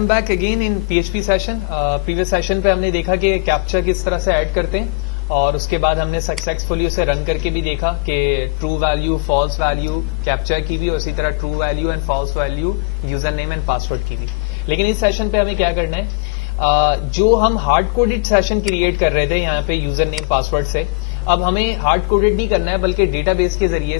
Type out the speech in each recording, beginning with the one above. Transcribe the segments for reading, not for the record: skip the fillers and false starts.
Back again in PHP session. Previous session पे हमने देखा कि कैप्चा किस तरह से ऐड करते हैं और उसके बाद हमने सक्सेसफुली उसे रन करके भी देखा कि true value, false value captcha की भी और इसी तरह true value and false value user name and password की भी। लेकिन इस सेशन पे हमें क्या करना है, जो हम हार्ड कोडेड सेशन क्रिएट कर रहे थे यहाँ पे यूजर नेम पासवर्ड से, अब हमें हार्ड कोडेड नहीं करना है बल्कि डेटाबेस के जरिए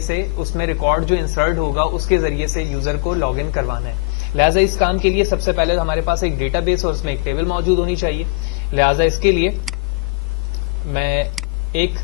से उसमें रिकॉर्ड जो इंसर्ट होगा उसके जरिए से यूजर को लॉग इन करवाना है। लिहाजा इस काम के लिए सबसे पहले हमारे पास एक डेटाबेस और उसमें एक टेबल मौजूद होनी चाहिए। लिहाजा इसके लिए मैं एक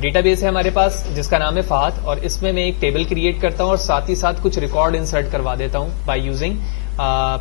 डेटाबेस है हमारे पास जिसका नाम है फहद, और इसमें मैं एक टेबल क्रिएट करता हूं और साथ ही साथ कुछ रिकॉर्ड इंसर्ट करवा देता हूं by using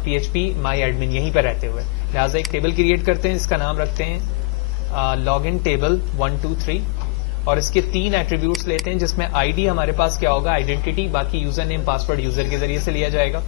PHP my admin यहीं पर रहते हुए। लिहाजा एक टेबल क्रिएट करते हैं, इसका नाम रखते हैं लॉग इन टेबल 1 2 3 और इसके 3 एट्रीब्यूट्स लेते हैं जिसमें आईडी हमारे पास क्या होगा, आइडेंटिटी, बाकी यूजर नेम पासवर्ड यूजर के जरिए से लिया जाएगा।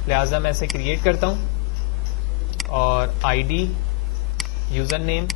लिहाजा मैं इसे क्रिएट करता हूं और ID, user name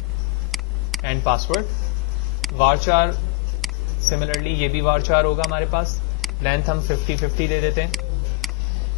and password, वारचार सिमिलरली ये भी वारचार होगा हमारे पास। लेंथ हम 50-50 दे देते हैं,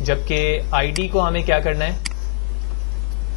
जबकि आईडी को हमें क्या करना है,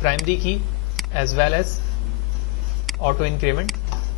प्राइमरी की as well as auto increment,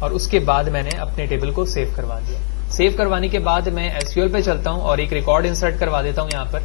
और उसके बाद मैंने अपने टेबल को सेव करवा दिया। सेव करवाने के बाद मैं SQL पे चलता हूं और एक रिकॉर्ड इंसर्ट करवा देता हूं यहाँ पर।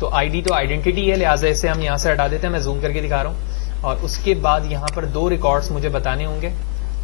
तो आईडी तो आइडेंटिटी है, लिहाजा इसे हम यहाँ से हटा देते हैं, मैं जूम करके दिखा रहा हूँ। और उसके बाद यहाँ पर 2 रिकॉर्ड्स मुझे बताने होंगे,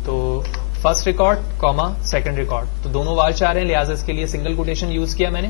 तो first record comma second record, तो दोनों वारचार हैं, लिहाजा इसके लिए सिंगल कोटेशन यूज किया मैंने।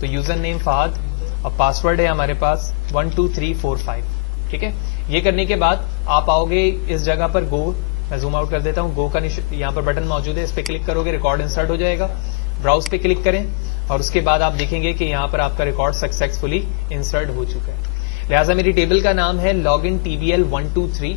तो यूजर नेम फहद और पासवर्ड है हमारे पास 1 2 3 4 5। ठीक है, ये करने के बाद आप आओगे इस जगह पर गो, मैं जूम आउट कर देता हूँ, गो का यहाँ पर बटन मौजूद है, इस पर क्लिक करोगे रिकॉर्ड इंसर्ट हो जाएगा। ब्राउज पे क्लिक करें और उसके बाद आप देखेंगे कि यहाँ पर आपका रिकॉर्ड सक्सेसफुली इंसर्ट हो चुका है। लिहाजा मेरी टेबल का नाम है लॉगिन TBL 1 2 3।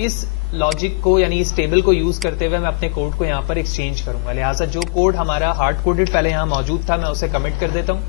इस लॉजिक को यानी इस टेबल को यूज करते हुए मैं अपने कोड को यहाँ पर एक्सचेंज करूंगा। लिहाजा जो कोड हमारा हार्ड कोडेड पहले यहाँ मौजूद था मैं उसे कमिट कर देता हूं।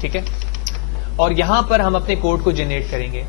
ठीक है, और यहां पर हम अपने कोड को जनरेट करेंगे।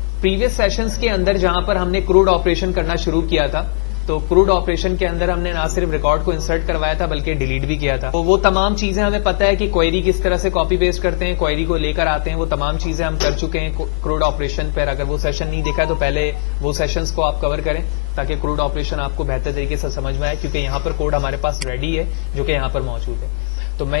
प्रीवियस सेशंस के अंदर जहां पर हमने क्रूड ऑपरेशन करना शुरू किया था, तो क्रूड ऑपरेशन के अंदर हमने ना सिर्फ रिकॉर्ड को इंसर्ट करवाया था बल्कि डिलीट भी किया था। तो वो तमाम चीजें हमें पता है कि क्वेरी किस तरह से कॉपी पेस्ट करते हैं, क्वेरी को लेकर आते हैं, वो तमाम चीजें हम कर चुके हैं क्रूड ऑपरेशन पर। अगर वो सेशन नहीं देखा तो पहले वो सेशंस को आप कवर करें ताकि क्रूड ऑपरेशन आपको बेहतर तरीके से समझ में आए, क्योंकि यहाँ पर कोड हमारे पास रेडी है जो कि यहाँ पर मौजूद है। तो मैं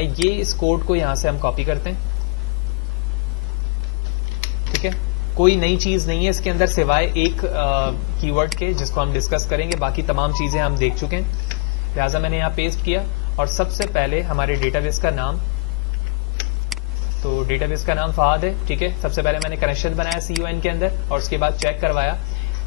ये इस कोड को यहां से हम कॉपी करते हैं। ठीक है, कोई नई चीज नहीं है इसके अंदर सिवाय एक कीवर्ड के जिसको हम डिस्कस करेंगे, बाकी तमाम चीजें हम देख चुके हैं। लिहाजा मैंने यहां पेस्ट किया और सबसे पहले हमारे डेटाबेस का नाम, तो डेटाबेस का नाम फहद है। ठीक है, सबसे पहले मैंने कनेक्शन बनाया CON के अंदर और उसके बाद चेक करवाया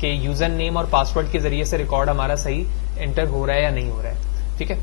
कि यूजर नेम और पासवर्ड के जरिए से रिकॉर्ड हमारा सही एंटर हो रहा है या नहीं हो रहा है। ठीक है,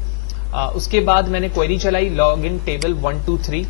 उसके बाद मैंने क्वेरी चलाई log in table 1 2 3,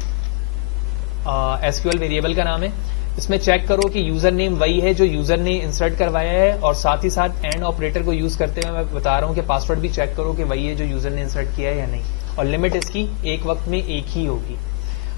SQL variable का नाम है। इसमें चेक करो कि यूजर नेम वही है जो यूजर ने इंसर्ट करवाया है, और साथ ही साथ एंड ऑपरेटर को यूज करते हुए मैं बता रहा हूं कि पासवर्ड भी चेक करो कि वही है जो यूजर ने इंसर्ट किया है या नहीं, और लिमिट इसकी एक वक्त में एक ही होगी।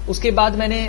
उसके बाद मैंने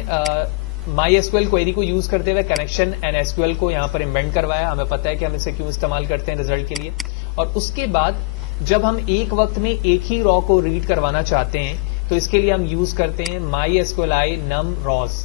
MySQL क्वेरी को यूज करते हुए कनेक्शन एंड SQL को यहां पर इम्बेंड करवाया। हमें पता है कि हम इसे क्यों इस्तेमाल करते हैं रिजल्ट के लिए। और उसके बाद जब हम एक वक्त में एक ही रॉ को रीड करवाना चाहते हैं तो इसके लिए हम यूज करते हैं MySQLi num rows,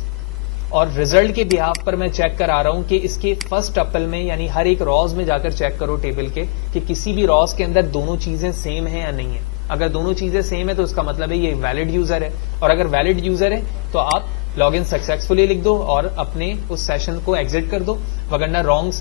और रिजल्ट के बिहाफ पर मैं चेक करा रहा हूं कि इसके फर्स्ट टपल में यानी हर एक रॉज में जाकर चेक करो टेबल के कि किसी भी रॉज के अंदर दोनों चीजें सेम है या नहीं है। अगर दोनों चीजें सेम है तो उसका मतलब है ये वैलिड यूजर है, और अगर वैलिड यूजर है तो आप लॉग इन सक्सेसफुली लिख दो और अपने उस सेशन को एग्जिट कर दो, वगरना रॉन्ग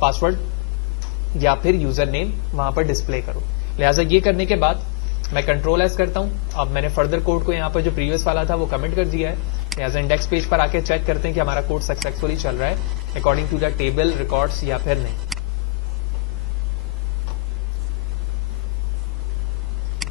पासवर्ड या फिर यूजर नेम वहां पर डिस्प्ले करो। लिहाजा ये करने के बाद मैं कंट्रोल S करता हूं। अब मैंने फर्दर कोड को यहां पर जो प्रीवियस वाला था वो कमिट कर दिया है। लिहाजा इंडेक्स पेज पर आके चेक करते हैं कि हमारा कोड सक्सेसफुली चल रहा है according to the table records या फिर नहीं।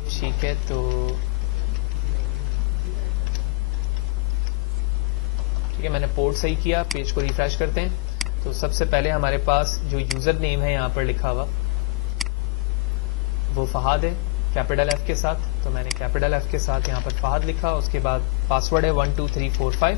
ठीक है, तो ठीक है, मैंने पोर्ट सही किया, पेज को रिफ्रेश करते हैं। तो सबसे पहले हमारे पास जो यूजर नेम है यहां पर लिखा हुआ वो फहद है कैपिटल F के साथ, तो मैंने कैपिटल F के साथ यहाँ पर फहद लिखा। उसके बाद पासवर्ड है 1 2 3 4 5,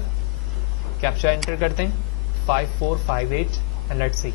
कैप्चा एंटर करते हैं 5 4 5 8 एंड लेट्स सी।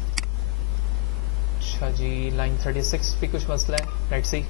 अच्छा जी, लाइन 36 पे कुछ मसला है, let's see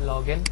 log in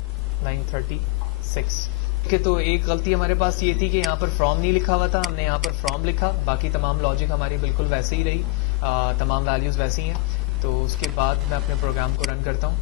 line 36। Okay, तो एक गलती हमारे पास ये थी कि यहाँ पर फ्रॉम नहीं लिखा हुआ था, हमने यहाँ पर फ्रॉम लिखा, बाकी तमाम लॉजिक हमारी बिल्कुल वैसे ही रही, तमाम वैल्यूज वैसी हैं। तो उसके बाद मैं अपने प्रोग्राम को रन करता हूँ।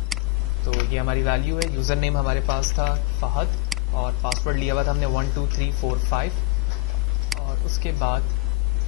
तो ये हमारी वैल्यू है, यूजर नेम हमारे पास था फहद और पासवर्ड लिया हुआ था हमने 12345 और उसके बाद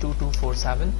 2247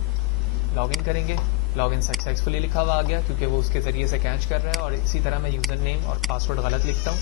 लॉगिन करेंगे। लॉगिन सक्सेसफुली लिखा हुआ आ गया क्योंकि वो उसके जरिए से कैच कर रहा है। और इसी तरह मैं यूजर नेम और पासवर्ड गलत लिखता हूँ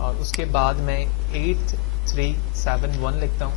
और उसके बाद मैं 8371 लिखता हूँ।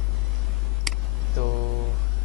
तो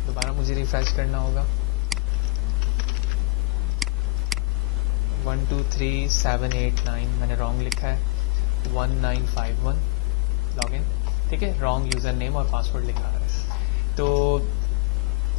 दोबारा मुझे रिफ्रेश करना होगा। 123789 मैंने रॉन्ग लिखा है, 1951 लॉगिन, ठीक है, रॉन्ग यूजर नेम और पासवर्ड लिखा है। तो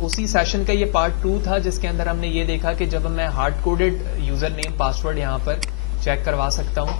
उसी सेशन का ये पार्ट 2 था जिसके अंदर हमने ये देखा कि जब मैं hard coded user name password यहाँ पर चेक करवा सकता हूँ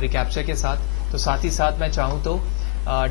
रिकैप्चर के साथ, तो साथ ही साथ मैं चाहूँ तो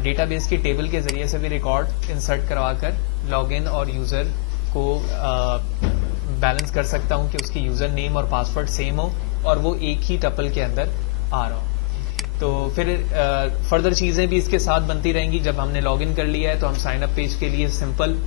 डेटाबेस की टेबल के जरिए से भी रिकॉर्ड इंसर्ट करवाकर लॉगिन और यूजर को बैलेंस कर सकता हूँ कि उसकी यूजर नेम और पासवर्ड सेम हो और वो एक ही टपल के अंदर आ रहा हो। तो फिर फर्दर चीजें भी इसके साथ बनती रहेंगी। जब हमने लॉगिन कर लिया है तो हम साइन अप पेज के लिए सिंपल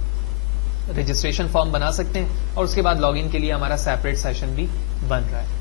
रजिस्ट्रेशन फॉर्म बना सकते हैं और उसके बाद लॉगिन के लिए हमारा सेपरेट सेशन भी बन रहा है।